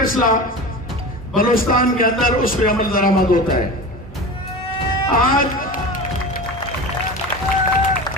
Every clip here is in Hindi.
फैसला बलूचिस्तान के अंदर उस पर अमल दरामद होता है। आज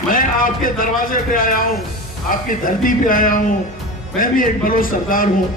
मैं आपके दरवाजे पे आया हूं, आपकी धरती पे आया हूं। मैं भी एक बलोच सरदार हूं,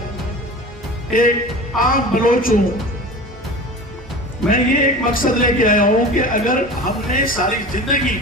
एक आम बलोच हूं। मैं ये एक मकसद लेके आया हूं कि अगर हमने सारी जिंदगी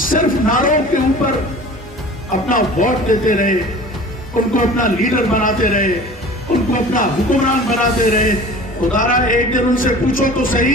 सिर्फ नारों के ऊपर अपना वोट देते रहे, उनको अपना लीडर बनाते रहे, उनको अपना हुक्मरान बनाते रहे, खुदारा एक दिन उनसे पूछो तो सही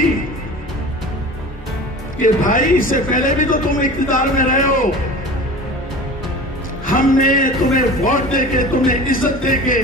कि भाई इससे पहले भी तो तुम इख्तियार में रहे हो, हमने तुम्हें वोट देके, तुम्हें इज्जत देके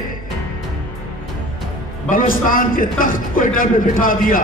बलूचिस्तान के तख्त कोयटा पे बिठा दिया,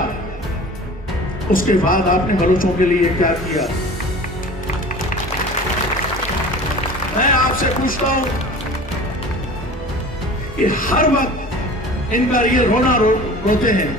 उसके बाद आपने बलूचों के लिए क्या किया? मैं आपसे पूछता हूं कि हर वक्त इनका ये रोना रोते हैं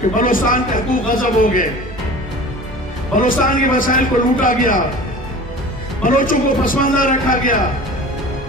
कि बलूचिस्तान के हकूक गजब हो गए, बलूचिस्तान के वसाइल को लूटा गया, बलोचों को पसमानदा रखा गया।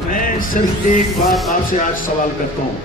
मैं सिर्फ एक बात आपसे आज सवाल करता हूं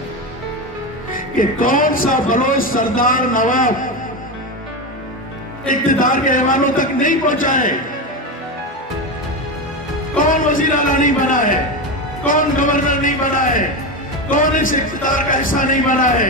कि कौन सा बलोच सरदार नवाब इख्तियार के ऐवानों तक नहीं पहुंचा है? कौन वजीर आला नहीं बना है? कौन गवर्नर नहीं बना है? कौन इस इख्तियार का हिस्सा नहीं बना है?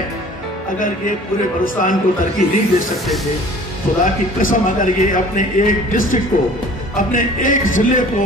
अगर ये पूरे बलूचिस्तान को तरक्की नहीं दे सकते थे, खुदा की कसम अगर ये अपने एक डिस्ट्रिक्ट को, अपने एक जिले को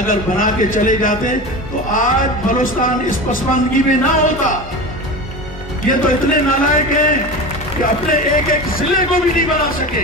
अगर बना के चले जाते तो आज बलूचिस्तान इस पसमानदगी में ना होता। ये तो इतने नालायक हैं कि अपने एक एक जिले को भी नहीं बना सके।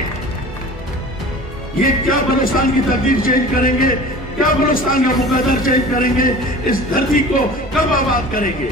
ये क्या बलूचिस्तान की तकदीर चेंज करेंगे? क्या बलूचिस्तान का मुकद्दर चेंज करेंगे? इस धरती को कब आबाद करेंगे?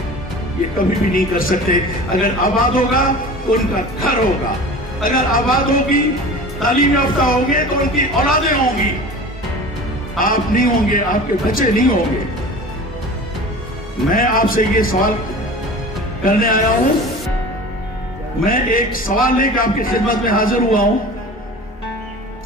ये कभी भी नहीं कर सकते। अगर आबाद होगा तो उनका घर होगा, अगर आबाद होगी, तालीम याफ्ता होंगे तो उनकी औलादें होंगी। आप नहीं होंगे, आपके बच्चे नहीं होंगे। मैं आपसे ये सवाल करने आया हूं, मैं एक सवाल लेकर आपकी खिदमत में हाजिर हुआ हूं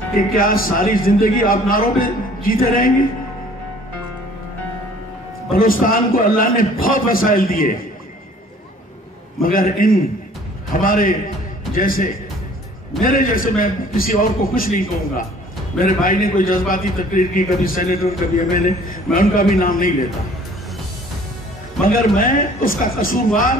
कि क्या सारी जिंदगी आप नारों पे जीते रहेंगे? बलूचिस्तान को अल्लाह ने बहुत वसाइल दिए, मगर इन हमारे जैसे, मेरे जैसे, मैं किसी और को कुछ नहीं कहूंगा, मेरे भाई ने कोई जज्बाती तकरीर की, कभी सेनेटर, कभी एमएलए, मैं उनका भी नाम नहीं लेता, मगर मैं उसका कसूरवार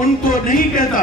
उनको नहीं कहता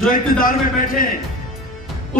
जो इख्तियार में बैठे हैं।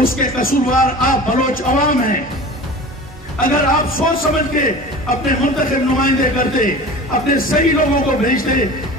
उसके कसूरवार आप बलोच अवाम हैं। अगर आप सोच समझ के अपने मुंतखब नुमाइंदे करते, अपने सही लोगों को भेजते,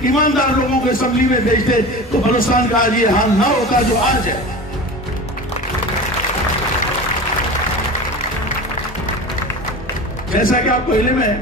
ईमानदार लोगों को असेंबली में भेजते, तो बलूचिस्तान का आज ये हाल ना होता जो आज है। जैसा कि आपको इल्म है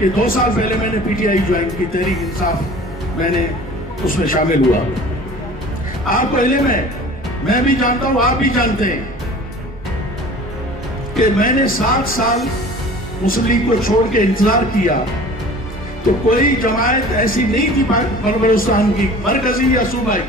कि 2 साल पहले मैंने पीटीआई ज्वाइन की, तहरीक इंसाफ, मैंने उसमें शामिल हुआ। आपको इल्म है, मैं भी जानता हूं, आप भी जानते हैं कि मैंने 7 साल मुस्लिम लीग को छोड़ के इंतजार किया तो कोई जमायत ऐसी नहीं थी बलूचिस्तान की, मरकजी या सूबाई,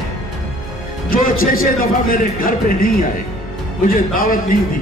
जो 6-6 दफा मेरे घर पे नहीं आए, मुझे दावत नहीं दी।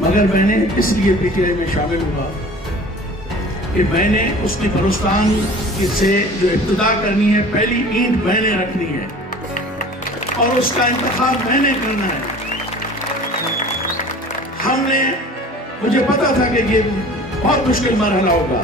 मगर मैंने इसलिए पीटीआई में शामिल हुआ कि मैंने उसकी बलूचिस्तान से जो इब्तिदा करनी है, पहली ईंट मैंने रखनी है और उसका इंतखाब मैंने करना है। मुझे पता था कि ये बहुत मुश्किल मरहला होगा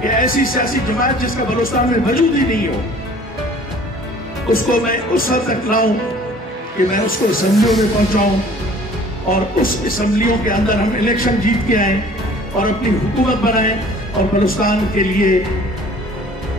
कि ऐसी सियासी जमात जिसका बलूचिस्तान में वजूद ही नहीं हो, उसको मैं उस हद तक लाऊं कि मैं उसको असेंबलियों में पहुंचाऊं और उस असेंबलियों के अंदर हम इलेक्शन जीत के आए और अपनी हुकूमत बनाएं और बलूचिस्तान के लिए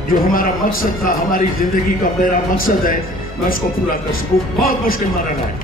जो हमारा मकसद था, हमारी जिंदगी का मेरा मकसद है, मैं उसको पूरा कर सकूं। बहुत मुश्किल मरहला है,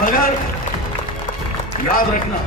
मगर याद रखना,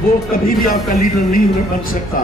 वो कभी भी आपका लीडर नहीं बन सकता,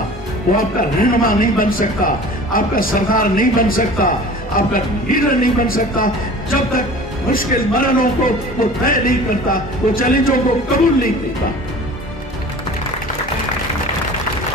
वो आपका रहनुमा नहीं बन सकता, आपका सरदार नहीं बन सकता, आपका लीडर नहीं बन सकता जब तक मुश्किल मरहलों को वो तय नहीं करता, वो चैलेंजों को कबूल नहीं करता।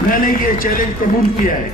मैंने ये चैलेंज कबूल किया है,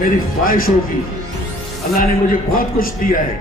मेरी ख्वाहिश होगी, अल्लाह ने मुझे बहुत कुछ दिया है,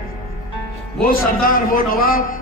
वो सरदार, वो नवाब,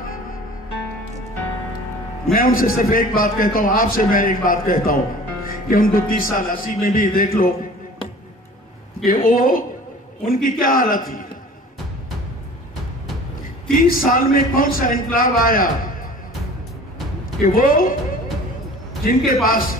मैं उनसे सिर्फ एक बात कहता हूं, आपसे मैं एक बात कहता हूं कि उनको 30 साल 80 में भी देख लो, कि वो उनकी क्या हालत थी। 30 साल में कौन सा इनकलाब आया कि वो जिनके पास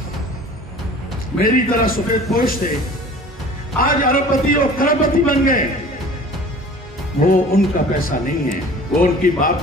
मेरी तरह सफेद पोश थे आज अरबपति और खरबपति बन गए। वो उनका पैसा नहीं है, वो उनकी बाप